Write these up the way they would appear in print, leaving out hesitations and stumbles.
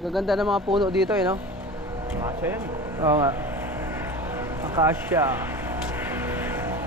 Gaganda ng mga puno dito eh, no? Akasya yan. Oo nga. Akasya.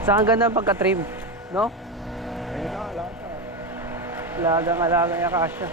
Saan ang ganda ng pagka-trim, no? Ayun na, alaga. Alagang-alaga yung akasya.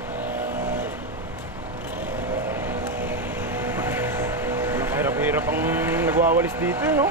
Hirap-hirap ang nagwawalis dito, no?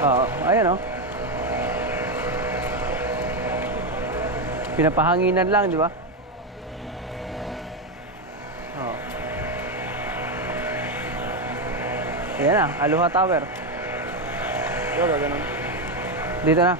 Oo, ayan oh. Pinapahanginan lang, di ba? Oo. Ayan na, Aloha Tower. Yo, gaganon. Dito na.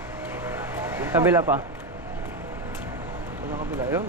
Kabila pa. Ano ang kabila? Yun.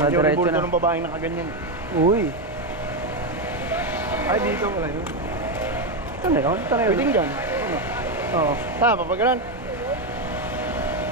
Diretso Diretso na. ng babaeng nakaganyan. Uy. Ay, dito wala yun. Ito na yun. Ito na yun. Pwedeng dyan. Oo. Ha, papagalan.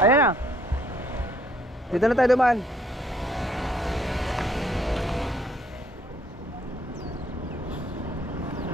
Ayan na. Dito na tayo dumaan.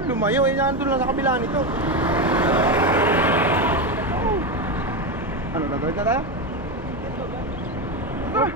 Lumayo, eh, nandun lang sa kabila nito. Ano, nagawid na tayo? Tara.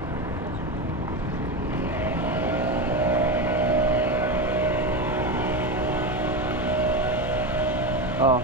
Oo.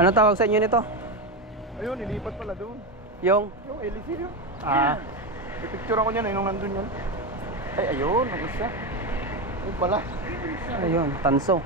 Ano tawag sa inyo nito? Ayun, ilipat pala doon. Yung? Yung LEC yun. Ah. Pipicture ako niyan, nung nandun yan. Ay, ayun, nagos siya. Doon pala. Ayun, tanso.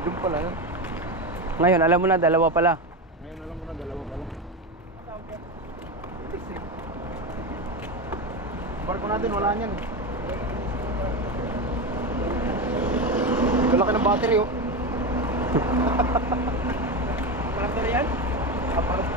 Doon pala yun. Ngayon, alam mo na, dalawa pala. Ngayon alam mo na, dalawa pala. Barko natin, wala niyan. Lalaki ng battery, oh. Aparato yan? Aparato.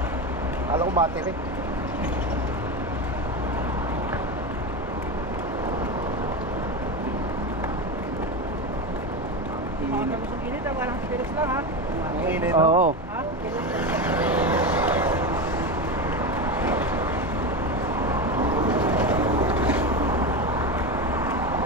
Kala ko battery. Init ang walang spirit lang ha. Ang init, Oo. Ha?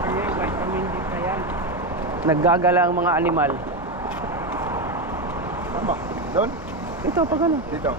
Ayan, vitamin D ka yan. Naggagala ang mga animal. Tama. Doon? Ito, pag ano? Dito.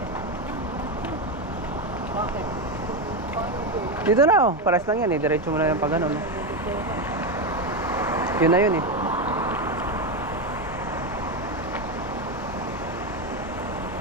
Dito na oh. Paras lang yan eh. Diretso mo na yung pag ano, no? Yun na yun eh.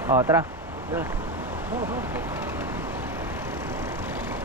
Oh, tara.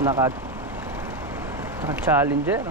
Naka-challenger.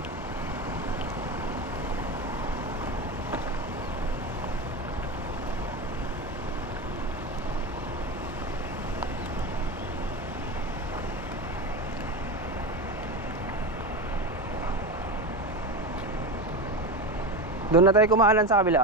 Doon na tayo kumahalan sa kabila.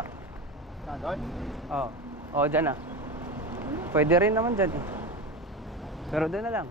Doon? Oo. Oo, dyan na. Pwede rin naman dyan eh. Pero doon na lang.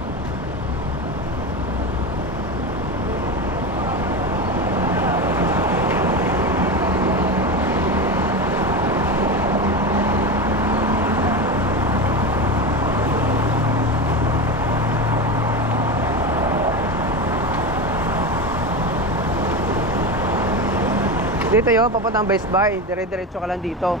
Dito yun, papuntang Best Buy. Dire-diretso ka lang dito.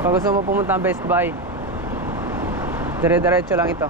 Pag gusto mo pumunta ang Best Buy, dire-diretso lang ito.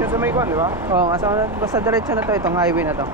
Doon sa may kwan, di ba? Oo, basta diretso na to, itong highway na to.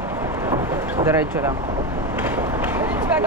Diretso lang. Saan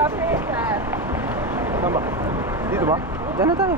ba? Dito ba? Diyan na tayo.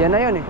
Yan na yun eh.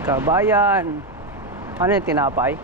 Kabayan. Ano yung tinapay?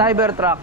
Cybertruck.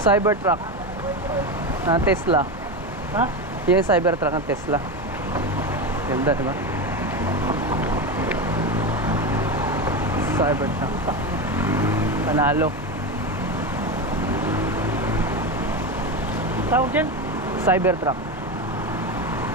Cybertruck. Na Tesla. Ha? Yan yung Cybertruck ng Tesla. Ganda, diba? Cybertruck. Panalo. Tawag dyan? Cybertruck.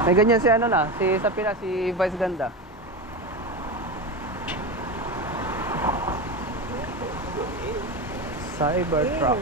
May ganyan si ano na, si sa Pinas, si Vice Ganda. Cybertruck.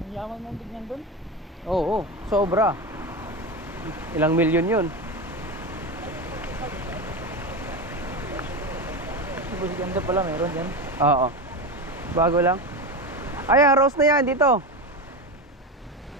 Ang yaman mong tignan doon. Oo, sobra. Ilang milyon yun. Bus ganda pala meron dyan. Oo. Bago lang. Ayan, rose na yan dito.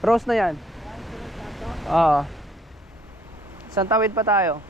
Rose na yan. Oo. Isang tawid pa tayo.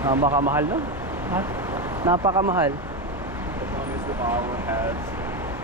Napakamahal no? Ha? Napakamahal. As long as the borrower has,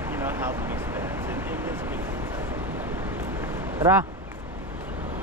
you know, housing expense and in this case. Tara.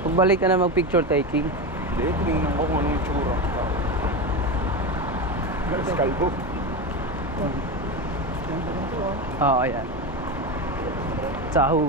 Pagbalik ka na mag-picture taking. Hindi, tinignan ko kung anong itsura. Galas kalbo. Oo, ayan. Sahu.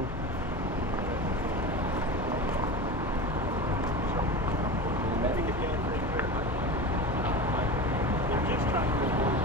They're just trying to avoid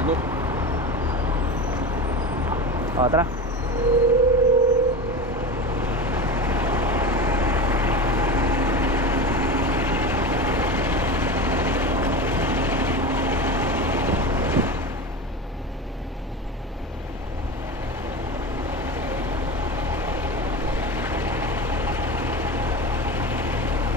Init. O, tara.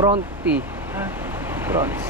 Fronty. Fronts.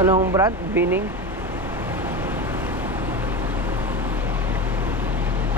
Anong brand? Bining?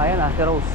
Ayan ah, si Rose.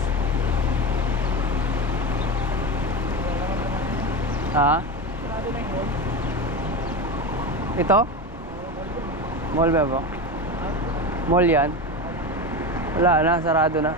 Ha? Sarado na yung mall. Ito? Mall ba ba? Mall yan? Wala na, sarado na.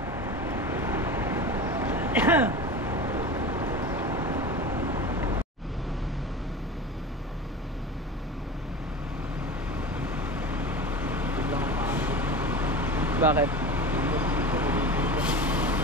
Bakit?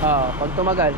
Oo, pag tumagal.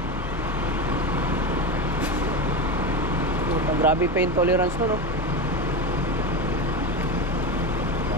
Grabe pain tolerance mo, no?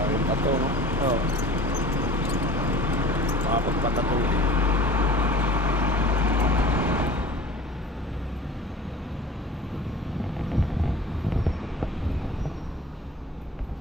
Yung tato, no? Oo. Makapagpatato.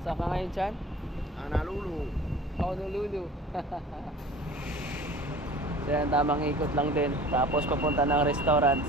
Saan ka ngayon, Chan? Nalulu. Honolulu. So yan, tamang ikot lang din. Tapos papunta ng restaurants.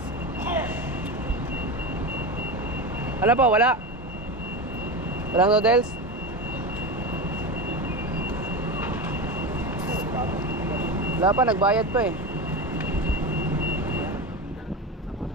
Ano pa? Wala? Walang noodles? Wala pa, nagbayad pa eh.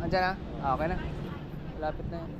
Andiyan na? Ah, okay na. Malapit na yan.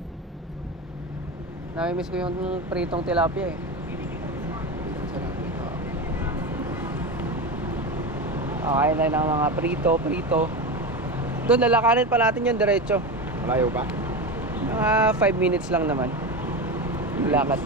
Namimiss ko yung pritong tilapia eh. Okay na ng mga prito. Doon, lalakarin pa natin yung diretso. Malayo ba? Mga 5 minutes lang naman. Lakad.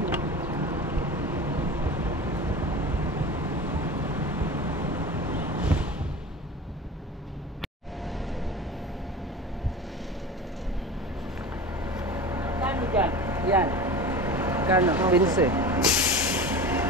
Kano dyan? Yan. Kano? 15.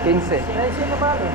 15. Presyo na ba eh?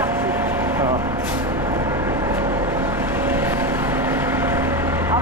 Taxi. Oo.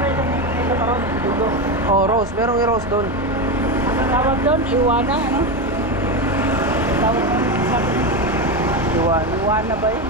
May ito pa ron, dugo. Oh, rose. Merong i-rose doon. Ano tawag doon? Iwana, ano? Tawag doon? Iwan. Iwana ba yun?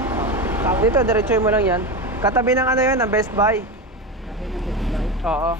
Dito, diretso mo lang yan. Katabi ng ano yun, ng Best Buy. Sabi ng Best Buy. Oo.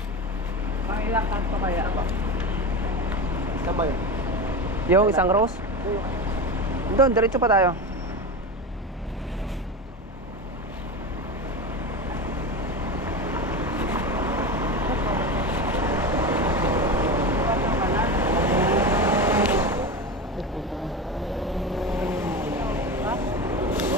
Pang ilang kanto kaya? Sabay. Yung isang rose. Doon, diretso pa tayo.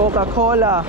Coca-Cola.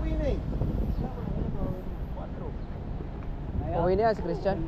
Uwi na eh. Pauwi na yan si Christian.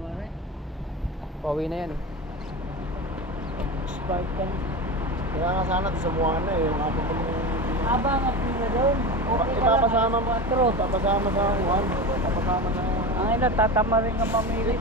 Pauwi na yan eh. Spartan. Kaya nga sana sa Moana eh. Yung apo ko Haba nga pila doon. Okay ka lang. ipapasama mo. 4. Ipapasama sa Juan. Ipapasama sa Ang ina, tatama rin nga mamili.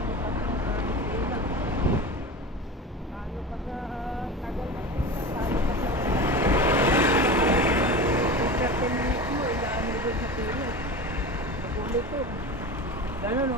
Gano'n no?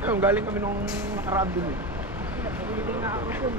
Ayun, galing kami nung nakaraan dun eh. Pumili na ako dun.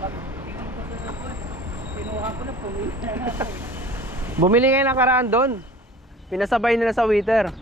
Pagtingin ko sa napon, kinuha ko na, pumili na ako. Bumili ngayon ng karaan doon. Pinasabay nila sa waiter.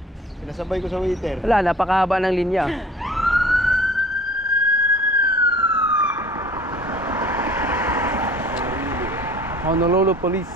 Pinasabay ko sa waiter. Wala, napakahaba ng linya. Honolulu Police.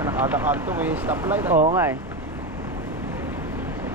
Nakada kanto may stoplight. Oo nga eh.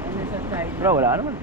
Ano sa side? Bro, wala naman.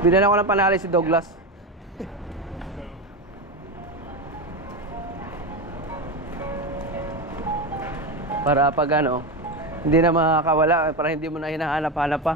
Binala ko ng panali si Douglas. Para pag ano, hindi na makakawala, para hindi mo na hinahanap-hanap pa.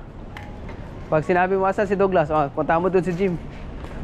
Pag sinabi mo asan si Douglas, oh, punta mo doon si Jim.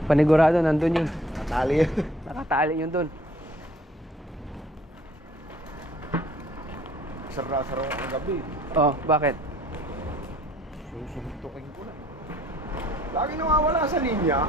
Panigurado, nandun yun. Natali yun. Nakatali yun doon. Sara-sara ang gabi. Oh, bakit? Susuntukin ko na. Lagi nawawala sa linya.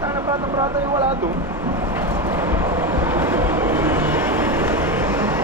Kita na brata-brata yung wala doon.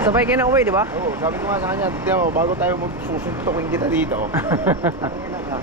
Sabay kayo na uwi, di ba? Oo, sabi ko nga sa kanya, tignan mo, bago tayo magsusuntukin kita dito. Tangin na ka.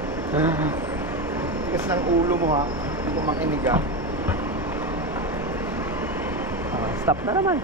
Tigas ng ulo mo ha. Hindi ko makinig ha. Stop na naman.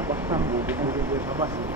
Aba, bubi-bubi ko sa bus eh.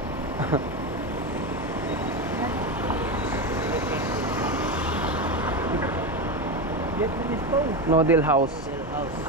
Vietnamese po. Nodil House. House.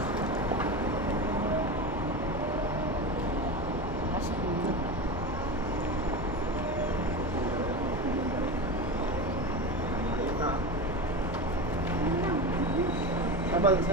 Saan ba yung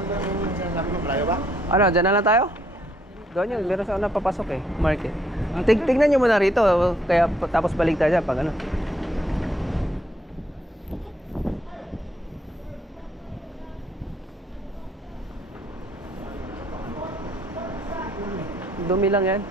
sinasabi mo? Malayo ba? Ano, dyan na lang tayo? Doon yun, meron sa una papasok eh, market. Tignan nyo muna rito, kaya tapos balik tayo dyan pag ano. Dumi lang yan.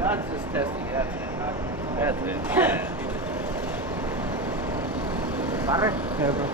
That's just testing. That's it. Pare. Yeah, bro.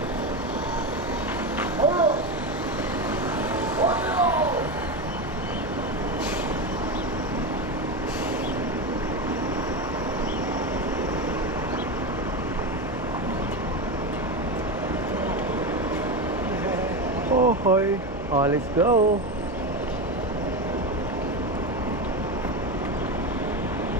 Oh, hi. Oh, let's go.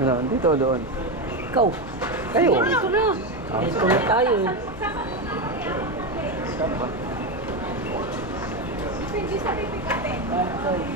Ano, dito o doon? Ikaw. Kayo. Ito na. Ito na tayo.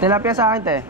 Tilapia sa akin, te.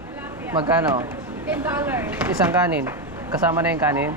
Magkano? $10. Isang kanin. Kasama na yung kanin?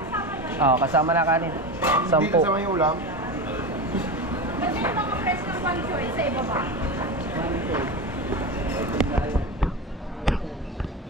Oo, kasama na kanin. Hindi 10. kasama yung ulam. Kasi yung mga press ng pansyo, sa ibaba.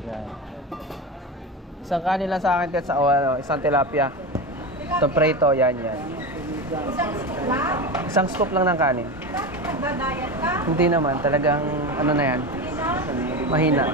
Yan. Isang kanin lang sa akin kahit sa ano, isang tilapia. Ito prito, yan. Isang scoop lang. Isang scoop lang ng kanin. Bakit nagda-diet ka? Hindi naman, talagang ano na yan, mahina.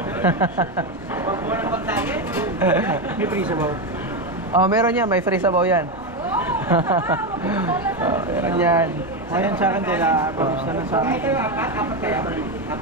May free sabaw. Oh, meron yan, may free sabaw yan. Oh, meron yan. Ayan sa akin nila. Pagusta na sa akin.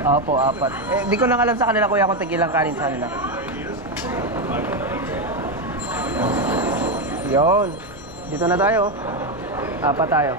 Opo, 4. Di ko lang alam sa kanila kuya kung tigilang kanin sa kanila. Yon. Dito na tayo. 4 tayo.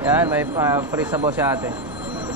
Yan, may free sabaw si ate.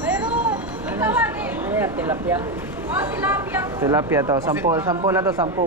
Meron. Ang tawagin. Ayan, tilapia. Oh, tilapia. Tilapia to, 10 na to, 10.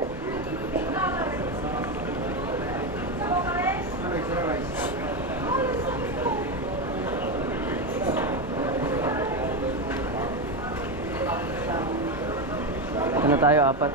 Ito na tayo, 4.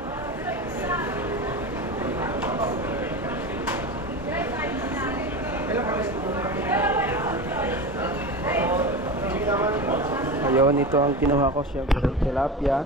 Ayun, ito ang kinuha ko, syempre tilapia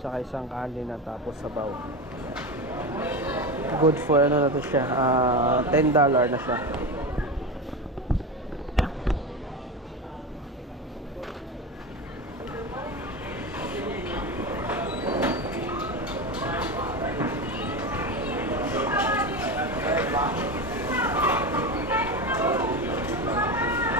tsaka isang kanin na tapos sabaw. Good for ano na to siya, $10 na siya.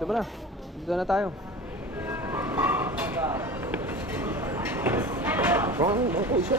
Diba na? Dito na tayo. Ako isa.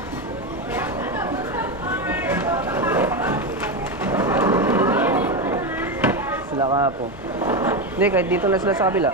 Sila ka po. Hindi, kahit dito na sila sa kabila.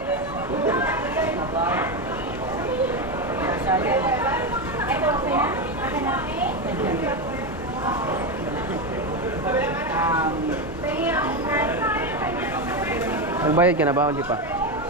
Nagbayad ka na ba? Hindi pa.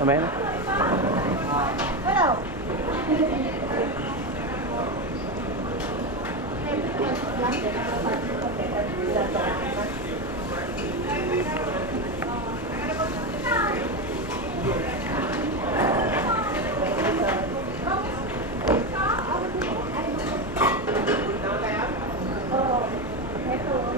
Mamaya na.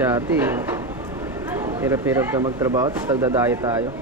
Si ate, hirap-hirap na magtrabaho tapos nagdadaya tayo.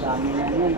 Dami na yun.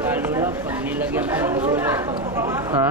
Lalo lang pag nilagyan ko ng sulat. Ha?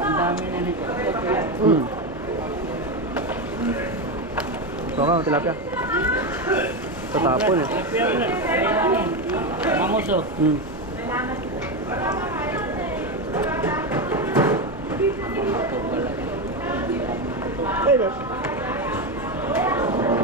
Ang dami na nito. Ito ka, tilapia. Tatapon eh. Tilapia ulit. Mamuso.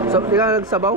So, di ka nagsabaw?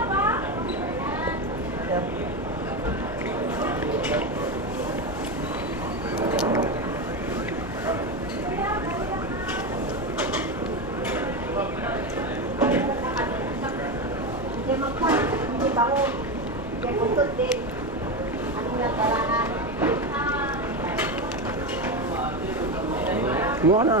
Kumuha ka na.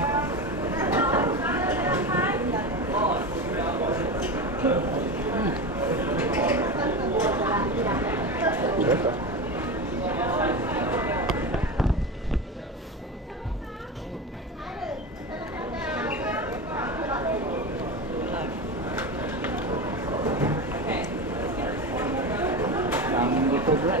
Daming dito, Brad.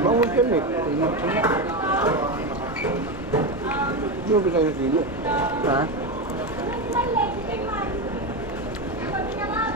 Bawal yan eh. Hindi mo bisa yung sili. Ha?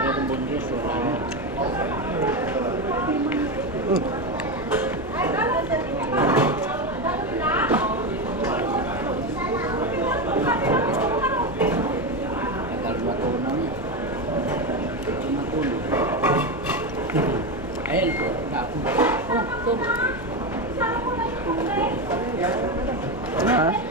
Ayaw kong bundes.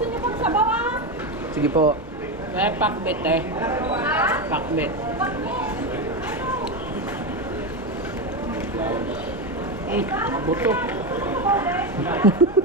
gusto niyo pang sabaw ah? Sige po. Kaya pakbet eh. Pakbet. Mabuto.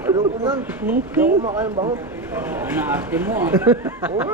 Ayoko nan. Hindi ako kumakain bango. Ano arte mo ah. Oo.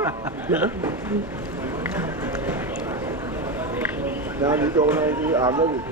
Dito ako nakikigagad eh.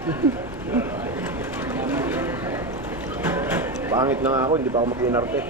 Pangit na nga ako, hindi pa ako makinarte.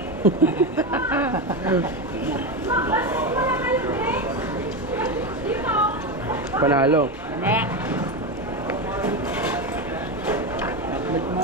Panalo. Mamaya. Pakbet mo.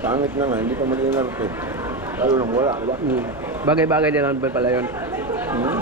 Pangit na nga, hindi pa makinarte. Lalo nang wala, di ba? Bagay-bagay din naman pala yun. Hmm?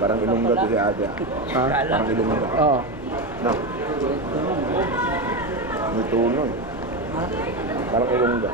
Parang ilongga to si ate. Ha? Parang ilongga. Oo. No. May tuno eh. Parang ilongga.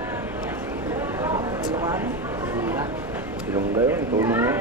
Ilongga yun, tuno yun.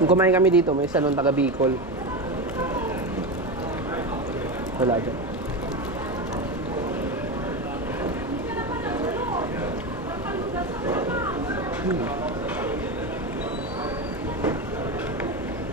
Kung kumain kami dito, may salon taga Bicol. Wala dyan.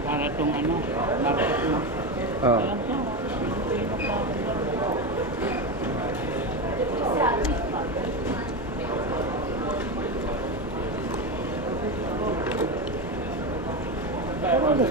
Para tong ano. Dapat mo. Oo.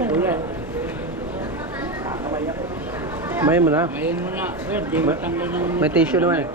Ulit. May mo na. Ngayon mo na. Sir, di mo tanggal ng... May tissue naman eh.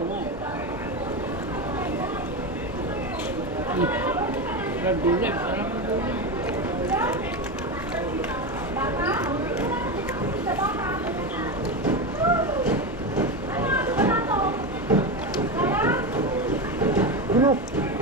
Sir, dulit. Sarap ng dulit.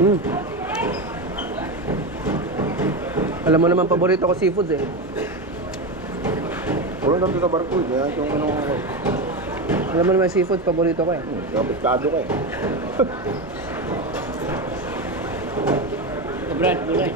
Mm. Alam mo naman, paborito ko seafoods eh. Walang dito sa barko eh. Kaya itong ano ako. Alam mo naman, seafood, paborito ko eh. Kapitado ka eh. Brad, dulit.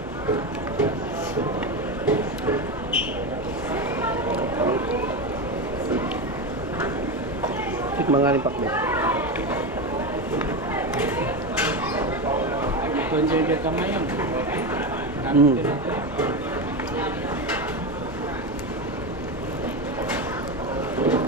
Tikman nga rin pakbet. Consider ka ngayon. Mm.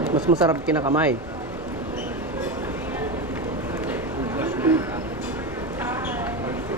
Mas masarap kinakamay.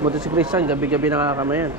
Buti si Christian, gabi-gabi nakakakamay yan.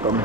Come.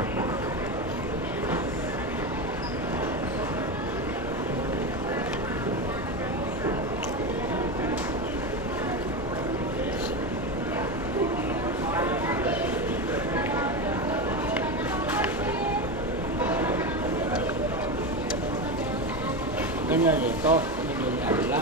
Kanya dito, medyo kabila.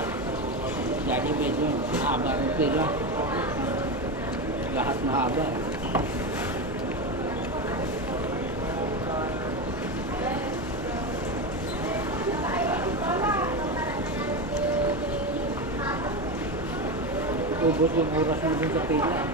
Jadi medyo haba ng pila. Lahat na haba. Ubos yung oras mo dun sa pila.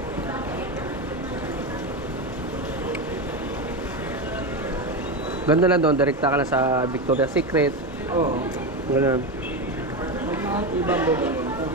Ganda lang doon, direkta ka na sa Victoria's Secret. Oo. Ganun. May mga ibang bubulong to.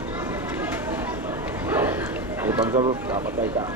Upang sa roof, kapatay ka.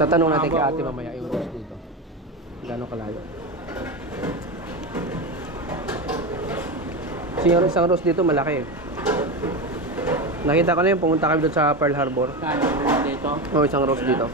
Tatanong natin kay ate mamaya yung roast dito. Gano'ng kalayo? Isang roast dito malaki eh. Nakita ko na yun, pumunta kami doon sa Pearl Harbor. Kano dito? O, isang roast dito.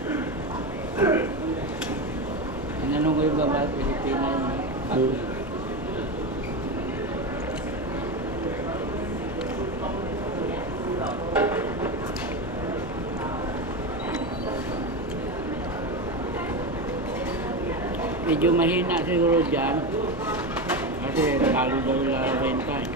Inanong ko yung babae Pilipina yun. Medyo mahina siguro dyan. Kasi talo daw yung renta eh.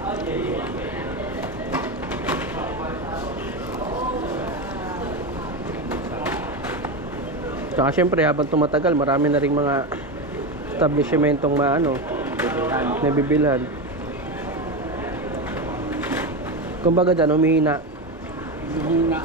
Tsaka syempre habang tumatagal, marami na ring mga establishmentong maano, nabibilhan. Kumbaga dyan, humihina. Hindi na,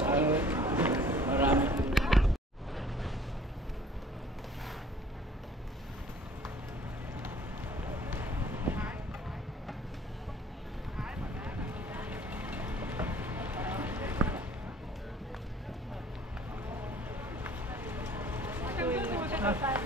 marami.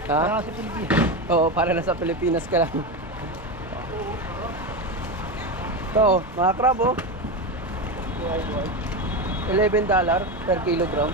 Ha? Oo, para nasa Pilipinas ka lang. Ito, mga crab oh. $11 per kilogram.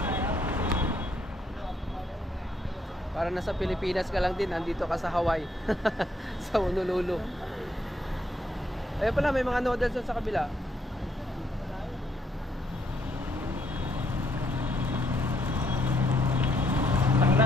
Para nasa Pilipinas ka lang din, andito ka sa Hawaii. Sa Honolulu. Ayun pala, may mga noodles doon sa kabila.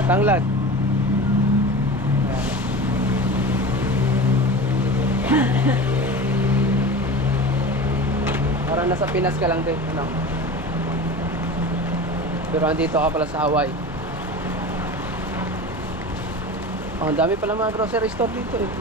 Tanglad. Parang nasa Pinas ka lang din, ano? Pero andito ka pala sa Hawaii. Oh, ang dami pala mga grocery store dito eh.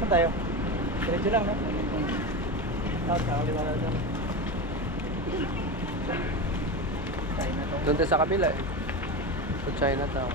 Saan tayo? Diretso lang, no? Tapos nakaliwa na doon. Doon tayo sa kabila eh. Sa Chinatown.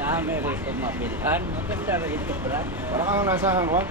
Dami rito mabilhan. Maganda rito, Brad. Para kang nasa hangwan.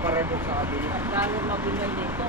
Para doon sa kabila. Ang dami mabilhan dito.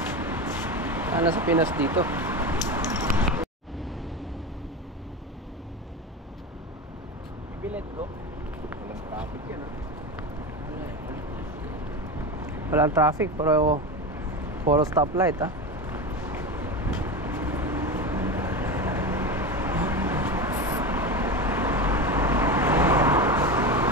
Nasa Pinas dito. Bilet ko. Walang traffic yan ah. Walang traffic pero puro stoplight ah.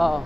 Oo.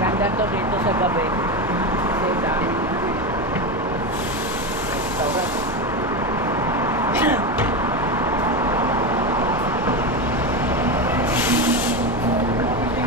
Ganda to dito sa gabi. Kasi dami na. Restaurant.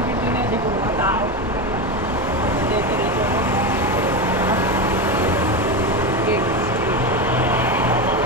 Hindi na siguro mga tao. Hindi dito. King Street.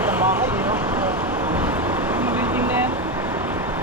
Ang bahay, no? Yung building na yan.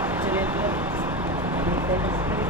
Excellent yan. King Street.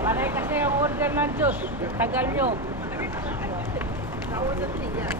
Panay kasi ang order ng Diyos. Tagal nyo.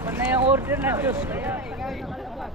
Panay ang order ng Diyos. Kaya nakalabas.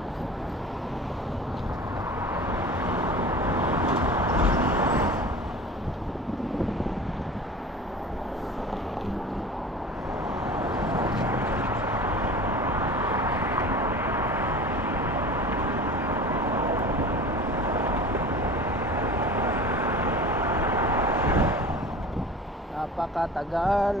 Napakatagal.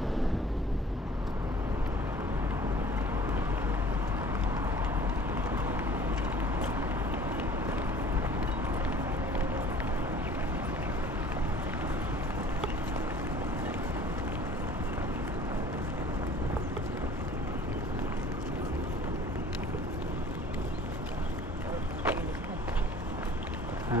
Ha?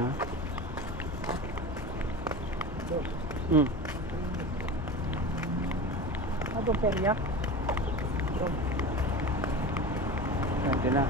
Ano perya? Pwede na.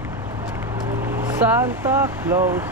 Santa Claus.